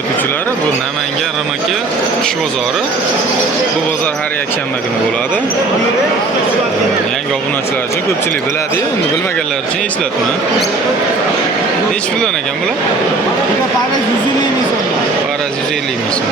kuzatuvchilari, bu Namangan RMK qush bozori. Bu bozor har yakshanba kuni bo'ladi. Yangi obunachilar uchun ko'pchilik biladi-yu, uni bilmaganlar uchun eslatma. Nech puldan ekan bular? Bular paraz 150 ming so'm. Paraz 150 ming so'm.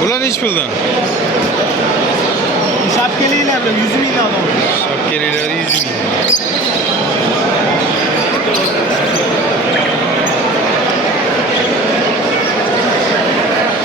Bular nech puldan? Shapkaliklar 100 mingdan oladi. Shapkaliklar 100 ming.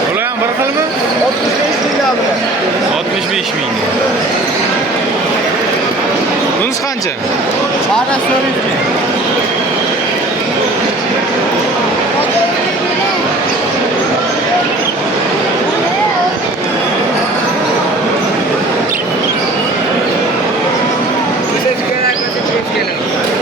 Bular ham bir xilmi? 65 mingdan oladi. 65 ming. Bunisi qancha? Paraz 400 ming.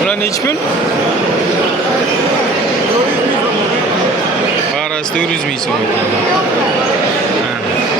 Bular nech pul? Paraz 400 ming so'm ekan.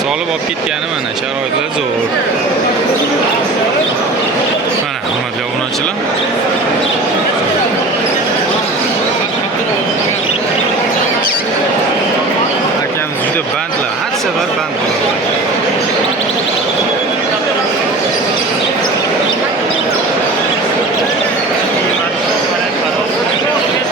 Solib olib ketgani mana, sharoitlar zo'r. Mana, hurmatli obunachilar. Akamiz juda bandlar, har safar band bo'ladi.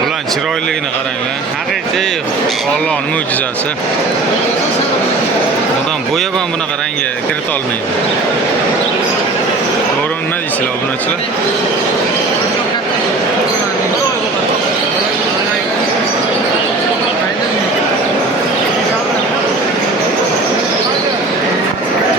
Bular chiroyligini qaranglar. Haqiqiy Allohning mo'jizasi. Odam bo'yab ham bunaqa rangga kirita olmaydi. To'g'rimi, nima deysizlar obunachilar?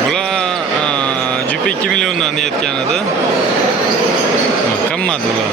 Bular jupi 2 milliondan deyotgan edi. Qimmat bular.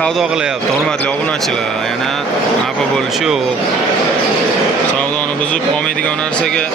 Savdo qilyapti, hurmatli obunachilar. Yana xafa bo'lish yo'q. Savdoni buzib olmaydigan narsaga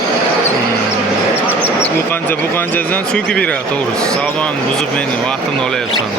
bu qanchadan so'kib beradi, to'g'risi. Savdoni buzib meni vaqtimni olyapsan.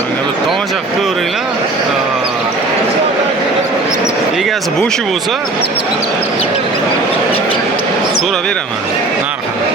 Mana bu tomosha qilib ko'ringlar. Egasi bo'shi bo'lsa, so'rab beraman narxini.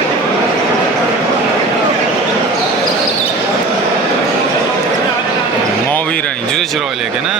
Moviy rang juda chiroyli ekan, ha?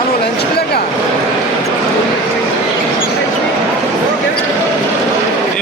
Analar chiqlagan.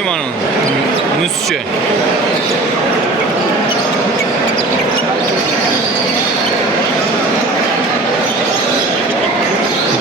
Mana muschi.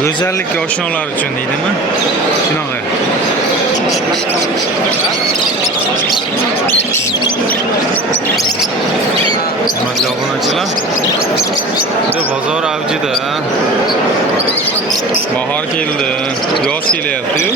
Go'zallikka oshnolar uchun deydimi? Shunaqa. Hurmatli obunachilar, juda bozor avjida. Bahor keldi, yoz kelyapti-yu.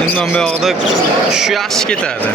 Bundan buyog'ida qush yaxshi ketadi.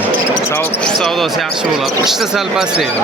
Qush savdosi yaxshi bo'ladi. Qishda sal pastlaydi.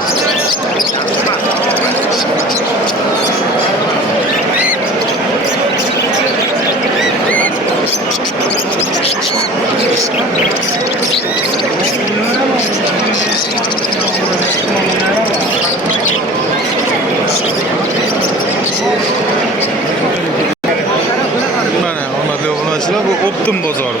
Mana hurmatli obunachilar, bu Optim bozori.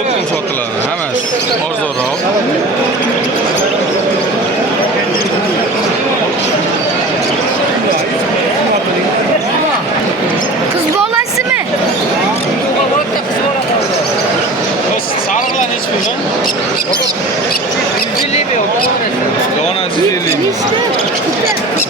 Optim sotiladi, hammasi arzonroq. Qiz bolasimi? Sariqlar nech puldan? 150 ming. Donasi 150 ming.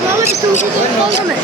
Bola bitta o'zi qoldimi?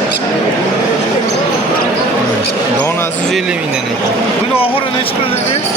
Donasi 150 mingdan ekan. Buni oxiri nech pul dedingiz?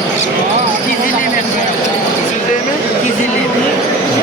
250 ming. 250 ming? 250 ming.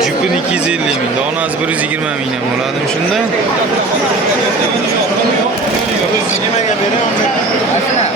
Jupini 250 ming, donasi 120 mingdan bo'ladimi shunda? Nimaga beraman? Ashuna.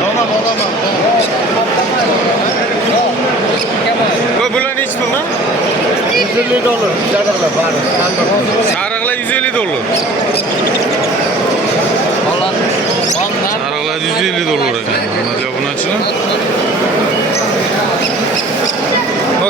Nima? Bular nech puldan? 150 dollar. Sariqlar bari. Sariqlar 150 dollar. Sariqlar 150 dollar ekan. Hurmatli obunachilar.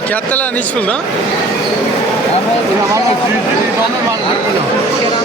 Kattalar nechi puldan?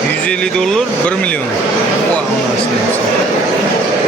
$150 $1 million.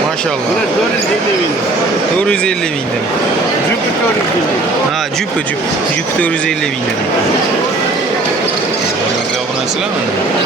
Maşallah. 450 ming dedim. Ha, jup 450 ming dedim. Hurmatli obunachilar,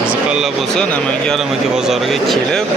qiziqqanlar bo'lsa, Namangan Ramaka bozoriga kelib,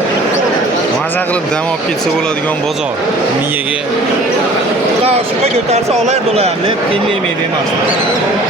maza qilib dam olib ketsa bo'ladigan bozor. Miyaga Shunga ko'tarsa olar bo'lar deb 50 ming emas.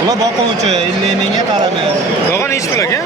Ular boquvchi 50 mingga qaramaydi. Tog'a nechi pul aka?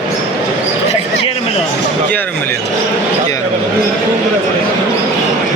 2,5 million. 2,5 million. 2,5 million.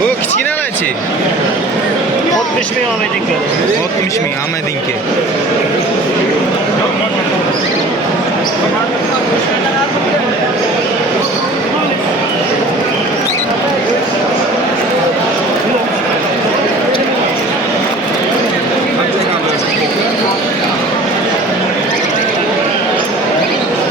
Bu kichkinalarchi? 60 ming olmaydinki. 60 ming Amadinki.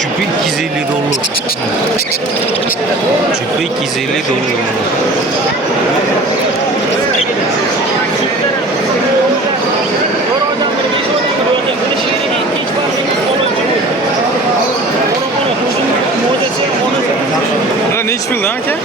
Jupi $250. Jupi $250. Ulan nechi pul lan aka?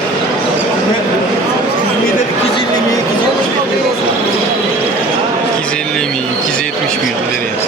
250 ming, 270 ming beryapti.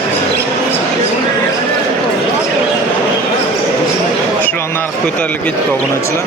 Shular narx ko'tarilib ketdi obunachilar.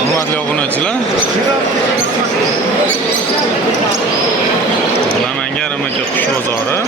Hurmatli obunachilar, Namangan Ramaka qush bozori.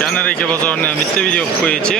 Kanaraka bozorini ham bitta video qilib qo'yaychi.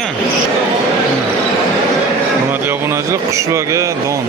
Hurmatli obunachilar, qushlarga don.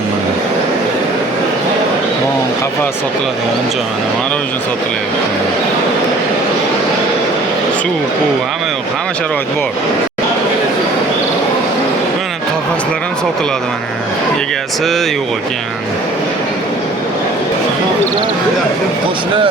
Don qafas sotiladigan joy, mana uchun sotilyapti. Suv, hamma yo'q, hamma sharoit bor. Qafaslar ham sotiladi mana. Egasi yo'q ekan. Qo'shni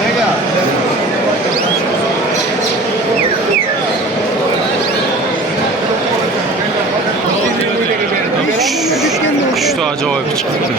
nega? Qushda ajoyib chiqibdi.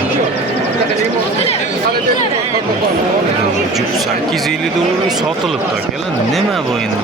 Jup $850 sotilibdi akalar. Nima bu endi?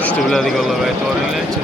Qushni biladiganlar aytib yuboringlarchi.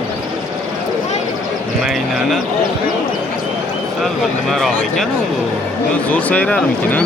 Maynani. Albatta nimaroq ekan u. Zo'r sayrarmikin, ha?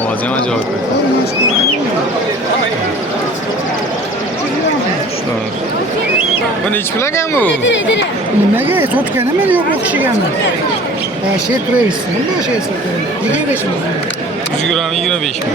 Ovozi ham ajoyib. Bu nechi pul ekan bu? Nimaga sotganim men yo'q o'xshaganmi? Şey turaysiz, bu şey sotgan. 25 ming. 100 gram 25 ming.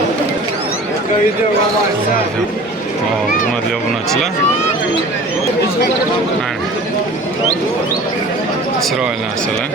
Hurmatli obunachilar. Mana. Chiroyli narsalar.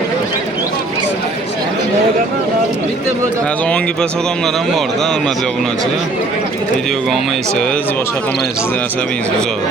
Ba'zi ongi pas odamlar ham bor-da, hurmatli obunachilar. Videoga olmaysiz, boshqa qilmaysiz, asabingiz buzadi.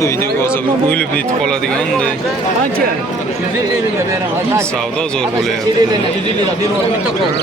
Bu videoga olsa bir o'lib netib qoladiganday. Qancha? 150 mingga beraman. Savdo zo'r bo'lyapti. 150 lira berib bitta qo'l.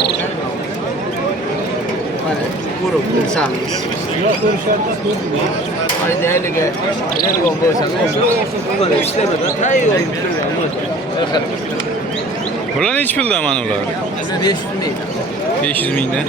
Mana, ko'rib bilsangiz. Yo'q, ko'rishyapti. Mana deyliga, nega bo'lsangiz, o'sha ishlamada tayyor. Bular nechi puldan mana ular? 500 ming. 500 mingdan.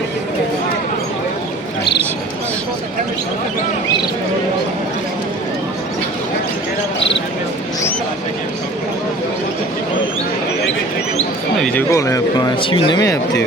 Ne videoga olyapman, hech kim nima yapti?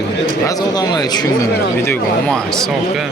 Ba'zi odamlar tushunmaydi. Videoga olmas, so'ka.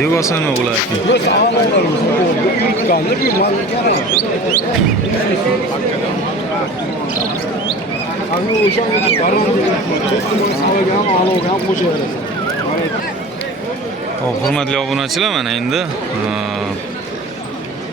Devosanmi bo'lardi? Yo'q, savob olamiz. Bu yutganni bu malkara. Ani o'shanga baron degan to'qqiz savogan alogan qo'shaverasiz. Hop, hurmatli obunachilar, mana endi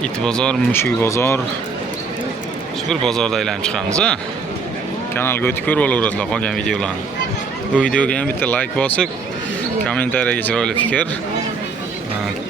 it bozor, mushuk bozor, shu bir bozorda aylanib chiqamiz, a? Kanalga o'tib ko'rib olaverasizlar qolgan videolarni. Bu videoga ham bitta like bosib, kommentariyaga chiroyli fikr,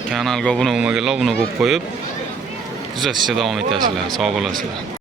kanalga obuna bo'lmaganlar obuna bo'lib qo'yib, kuzatishda davom etasizlar. Sog' bo'lasizlar.